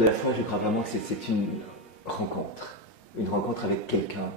de la foi, je crois vraiment que c'est une rencontre avec quelqu'un,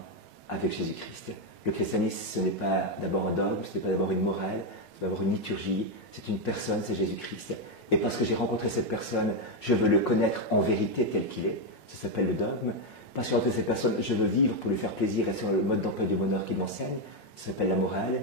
avec Jésus-Christ. Le christianisme, ce n'est pas d'abord un dogme, ce n'est pas d'abord une morale, c'est d'abord une liturgie, c'est une personne, c'est Jésus-Christ. Et parce que j'ai rencontré cette personne, je veux le connaître en vérité tel qu'il est, ça s'appelle le dogme. Parce que j'ai rencontré cette personne, je veux vivre pour lui faire plaisir et sur le mode d'emploi du bonheur qu'il m'enseigne, ça s'appelle la morale.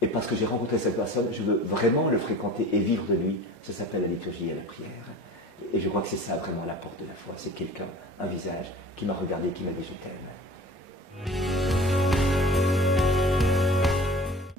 Et parce que j'ai rencontré cette personne, je veux vraiment le fréquenter et vivre de lui, ça s'appelle la liturgie et la prière. Et je crois que c'est ça vraiment la porte de la foi, c'est quelqu'un, un visage, qui m'a regardé, qui m'a dit je t'aime.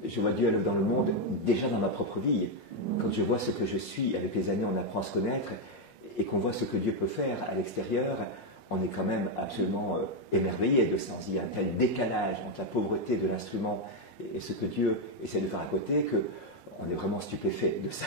Je vois Dieu dans le monde, déjà dans ma propre vie. Quand je vois ce que je suis, avec les années on apprend à se connaître, et qu'on voit ce que Dieu peut faire à l'extérieur, on est quand même absolument émerveillé de ça. Il y a un tel décalage entre la pauvreté de l'instrument et ce que Dieu essaie de faire à côté, qu'on est vraiment stupéfait de ça.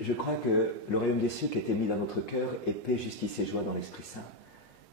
Je crois que le royaume des cieux qui a été mis dans notre cœur est paix, justice et joie dans l'Esprit Saint.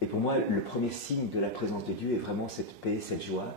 Et pour moi, le premier signe de la présence de Dieu est vraiment cette paix, cette joie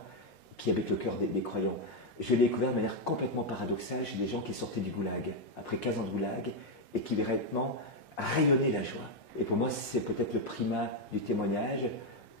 qui habite le cœur des croyants. Je l'ai découvert de manière complètement paradoxale chez des gens qui sortaient du goulag, après 15 ans de goulag, et qui véritablement rayonnaient la joie. Et pour moi, c'est peut-être le primat du témoignage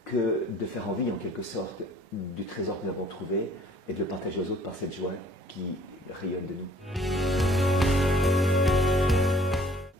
que de faire envie, en quelque sorte, du trésor que nous avons trouvé et de le partager aux autres par cette joie qui rayonne de nous.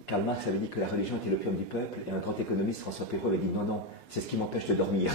Karl Marx avait dit que la religion était l'opium du peuple, et un grand économiste, François Perrault, avait dit non, non, c'est ce qui m'empêche de dormir.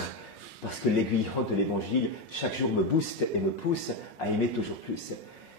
Parce que l'aiguillon de l'évangile, chaque jour me booste et me pousse à aimer toujours plus.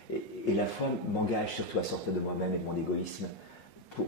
Et la foi m'engage surtout à sortir de moi-même et de mon égoïsme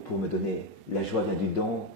pour me donner. La joie vient du don,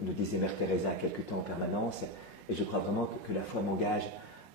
nous disait Mère Teresa à quelque temps en permanence, et je crois vraiment que la foi m'engage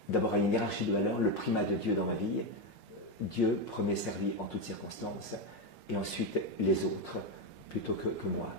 d'abord à une hiérarchie de valeurs, le primat de Dieu dans ma vie, Dieu premier servi en toutes circonstances, et ensuite les autres plutôt que moi.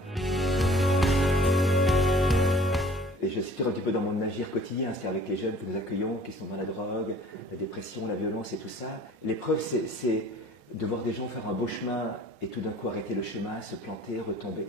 Et je situe un petit peu dans mon agir quotidien, c'est-à-dire avec les jeunes que nous accueillons, qui sont dans la drogue, la dépression, la violence et tout ça. L'épreuve, c'est de voir des gens faire un beau chemin et tout d'un coup arrêter le chemin, se planter, retomber.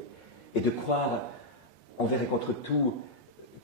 Et de croire envers et contre tout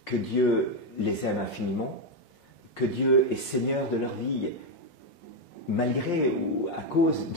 que Dieu les aime infiniment, que Dieu est Seigneur de leur vie, malgré ou à cause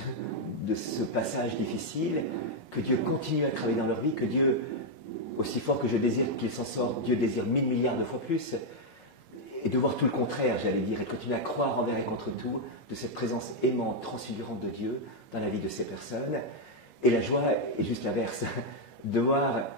de ce passage difficile, que Dieu continue à travailler dans leur vie, que Dieu, aussi fort que je désire qu'ils s'en sortent, Dieu désire 1000 milliards de fois plus, et de voir tout le contraire, j'allais dire, et de continuer à croire envers et contre tout de cette présence aimante, transfigurante de Dieu dans la vie de ces personnes. Et la joie est juste l'inverse, de voir,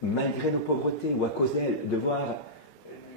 malgré nos pauvretés ou à cause d'elles, de voir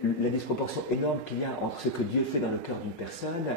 la disproportion énorme qu'il y a entre ce que Dieu fait dans le cœur d'une personne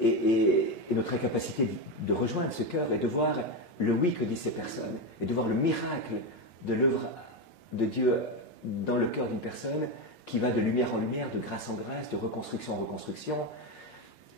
et notre incapacité de rejoindre ce cœur, et de voir le oui que disent ces personnes, et de voir le miracle de l'œuvre de Dieu dans le cœur d'une personne qui va de lumière en lumière, de grâce en grâce, de reconstruction en reconstruction.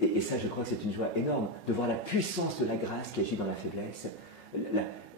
Et ça, je crois que c'est une joie énorme, de voir la puissance de la grâce qui agit dans la faiblesse,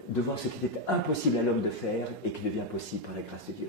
de voir ce qui était impossible à l'homme de faire et qui devient possible par la grâce de Dieu.